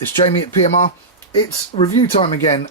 it's Jamie at PMR. It's review time again.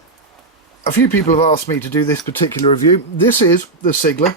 A few people have asked me to do this particular review. This is the Sigler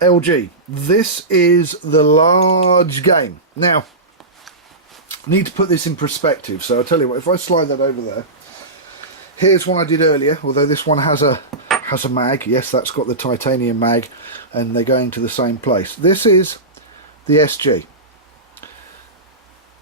LG. This is the large game. Now, need to put this in perspective, so I'll tell you what, if I slide that over there, here's one I did earlier, although this one has a mag. Yes, that's got the titanium mag, and they're going to the same place. This is the SG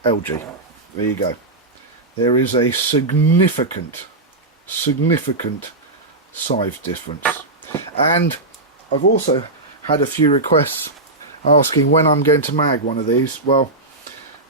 LG. There you go. There is a significant size difference, and I've also had a few requests asking when I'm going to mag one of these. Well,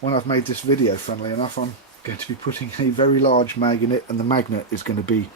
when I've made this video, funnily enough, I'm going to be putting a very large mag in it, and the magnet is going to be,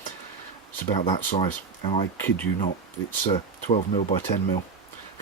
it's about that size, and I kid you not, it's 12mm by 10mm.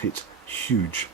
It's huge,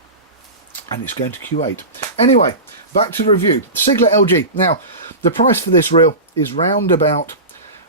and it's going to Q8. Anyway, back to the review. Sigler LG. Now, the price for this reel is round about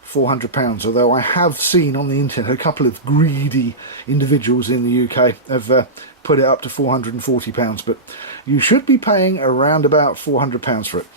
£400, although I have seen on the internet a couple of greedy individuals in the UK have put it up to £440, but you should be paying around about £400 for it.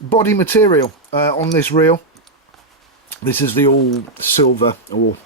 Body material on this reel, this is the all silver or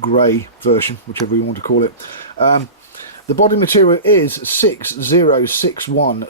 grey version, whichever you want to call it. The body material is 6061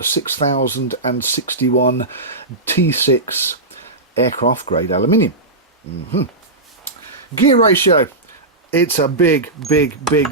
T6 aircraft grade aluminium. Gear ratio, it's a big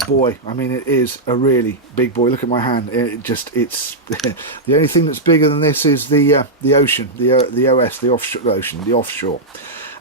boy. I mean, it is a really big boy. Look at my hand. It's the only thing that's bigger than this is the ocean, the OS, the offshore ocean, the offshore.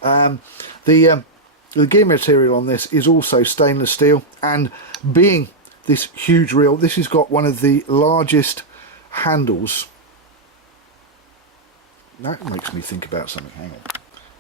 The gear material on this is also stainless steel, and being this huge reel, this has got one of the largest handles. That makes me think about something. Hang on.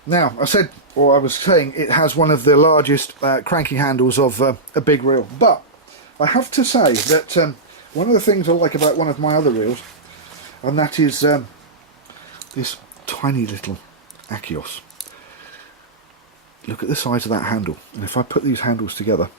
Now, I was saying it has one of the largest cranking handles of a big reel, but I have to say that one of the things I like about one of my other reels, and that is this tiny little Achios. Look at the size of that handle, and if I put these handles together,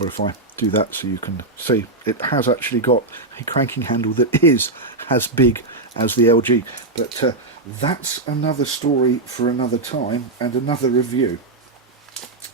or if I do that so you can see, it has actually got a cranking handle that is as big as the LG, but that's another story for another time and another review.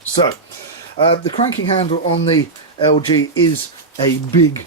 So the cranking handle on the LG is a big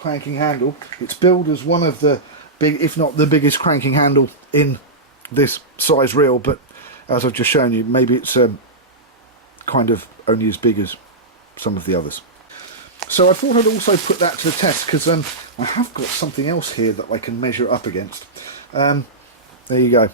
cranking handle. It's billed as one of the big, if not the biggest cranking handle in this size reel, but as I've just shown you, maybe it's kind of only as big as some of the others. So I thought I'd also put that to the test, because I have got something else here that I can measure up against. There you go.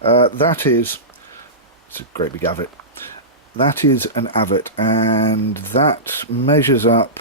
That is, it's a great big avet. That is an avet, and that measures up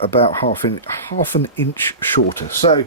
about half an inch shorter. So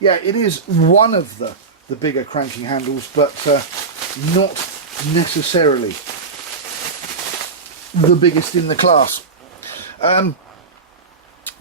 yeah, it is one of the bigger cranking handles, but not necessarily the biggest in the class. The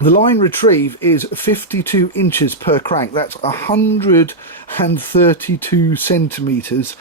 line retrieve is 52 inches per crank. That's 132 centimeters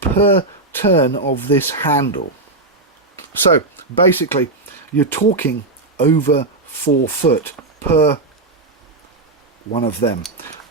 per turn of this handle. So basically you're talking over 4 foot per one of them.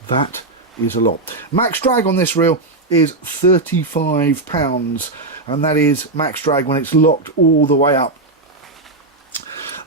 That is a lot. Max drag on this reel is 35 pounds, and that is max drag when it's locked all the way up.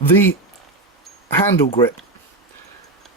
The handle grip,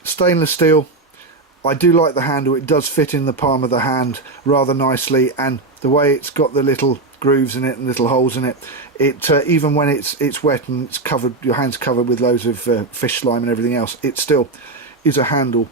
stainless steel. I do like the handle. It does fit in the palm of the hand rather nicely, and the way it's got the little grooves in it and little holes in it, even when it's wet and it's covered, your hand's covered with loads of fish slime and everything else, it still is a handle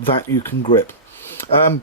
that you can grip. The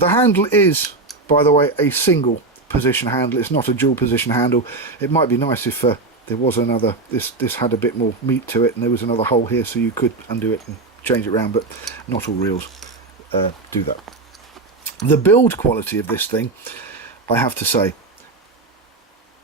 handle is, by the way, a single position handle. It's not a dual position handle. It might be nice if there was another, this had a bit more meat to it and there was another hole here so you could undo it and change it around, but not all reels do that. The build quality of this thing, I have to say,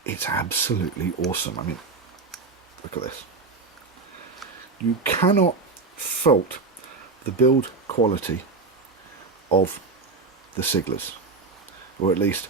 it's absolutely awesome. I mean, look at this. You cannot fault the build quality of the Siglers, or at least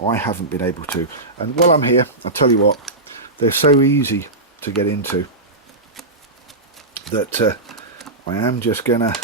I haven't been able to. And while I'm here, I'll tell you what, they're so easy to get into that I am just gonna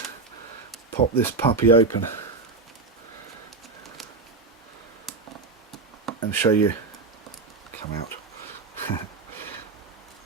pop this puppy open and show you, come out,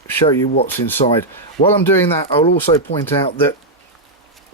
show you what's inside. While I'm doing that, I'll also point out that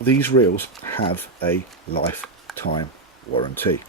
these reels have a lifetime warranty.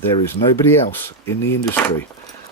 There is nobody else in the industry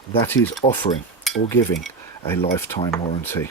that is offering or giving a lifetime warranty.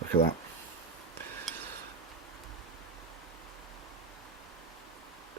Look at that.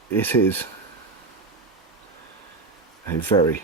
It is a very,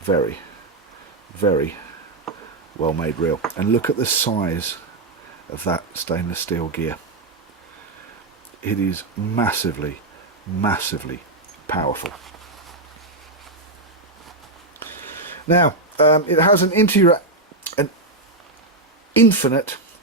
very, very well made reel. And look at the size of that stainless steel gear. It is massively, massively powerful. Now, it has an infinite,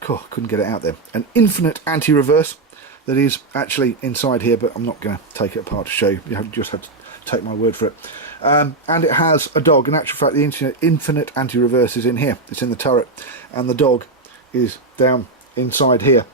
couldn't get it out there, an infinite anti-reverse that is actually inside here, but I'm not going to take it apart to show you. You just have to take my word for it. And it has a dog. In actual fact, the infinite anti-reverse is in here. It's in the turret, and the dog is down inside here.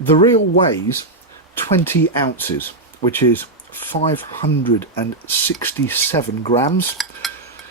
The reel weighs 20 ounces, which is 567 grams.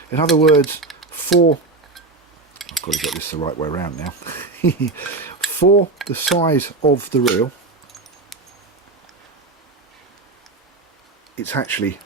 In other words, I've got to get this the right way around now. For the size of the reel, it's actually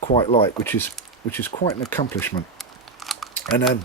quite light, which is quite an accomplishment. And I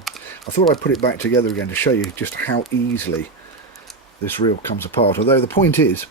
thought I'd put it back together again to show you just how easily this reel comes apart. Although the point is,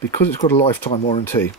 because it's got a lifetime warranty,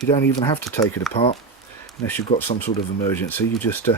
you don't even have to take it apart unless you've got some sort of emergency. You just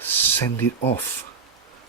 send it off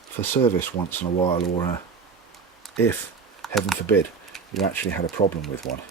for service once in a while, or if, heaven forbid, you actually had a problem with one,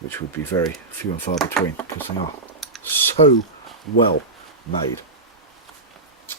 which would be very few and far between because they are so well made.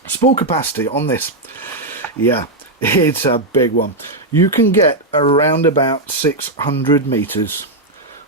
Spool capacity on this, yeah, it's a big one. You can get around about 600 meters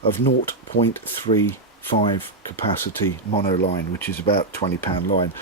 of 0.35 capacity monoline, which is about 20-pound line.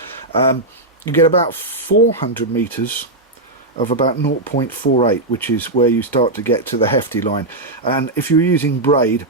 You get about 400 meters of about 0.48, which is where you start to get to the hefty line. And if you're using braid,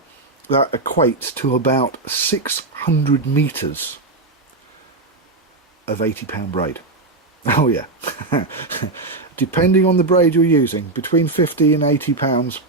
that equates to about 600 meters of 80-pound braid. Oh yeah. Depending on the braid you're using, between 50 and 80 pounds.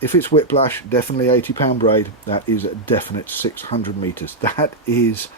If it's whiplash, definitely 80-pound braid. That is a definite 600 meters. That is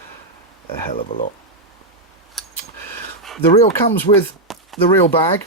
a hell of a lot. The reel comes with the reel bag,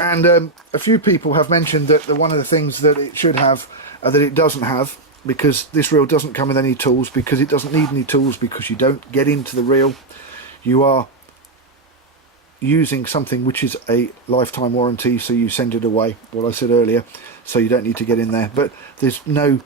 and a few people have mentioned that one of the things that it should have, that it doesn't have, because this reel doesn't come with any tools, because it doesn't need any tools, because you don't get into the reel. You are using something which is a lifetime warranty, so you send it away, what I said earlier, so you don't need to get in there. But there's no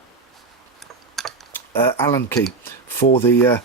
Allen key for the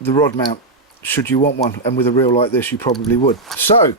rod mount, should you want one, and with a reel like this you probably would. So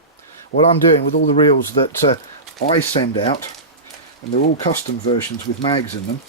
what I'm doing with all the reels that I send out, and they're all custom versions with mags in them,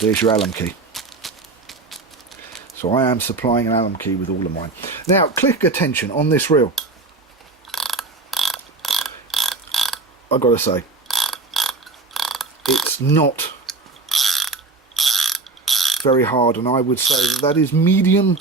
there's your Allen key. So I am supplying an Allen key with all of mine. Now, click attention on this reel. I've got to say, it's not very hard, and I would say that is medium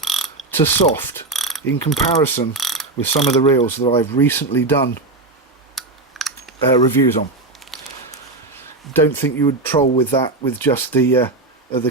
to soft in comparison with some of the reels that I've recently done reviews on. Don't think you would troll with that with just the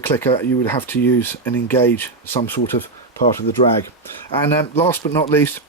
clicker. You would have to use and engage some sort of part of the drag. And last but not least,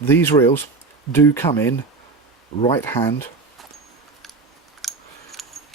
these reels do come in right hand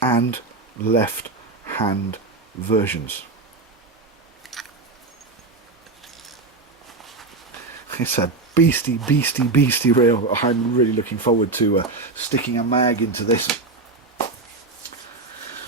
and left hand versions. It's a beastie reel. I'm really looking forward to sticking a mag into this.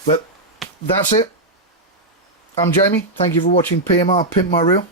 But that's it. I'm Jamie. Thank you for watching PMR Pimp My Reel.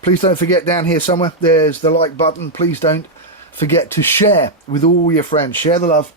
Please don't forget, down here somewhere there's the like button. Please don't forget to share with all your friends. Share the love,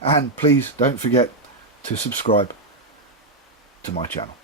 and please don't forget to subscribe to my channel.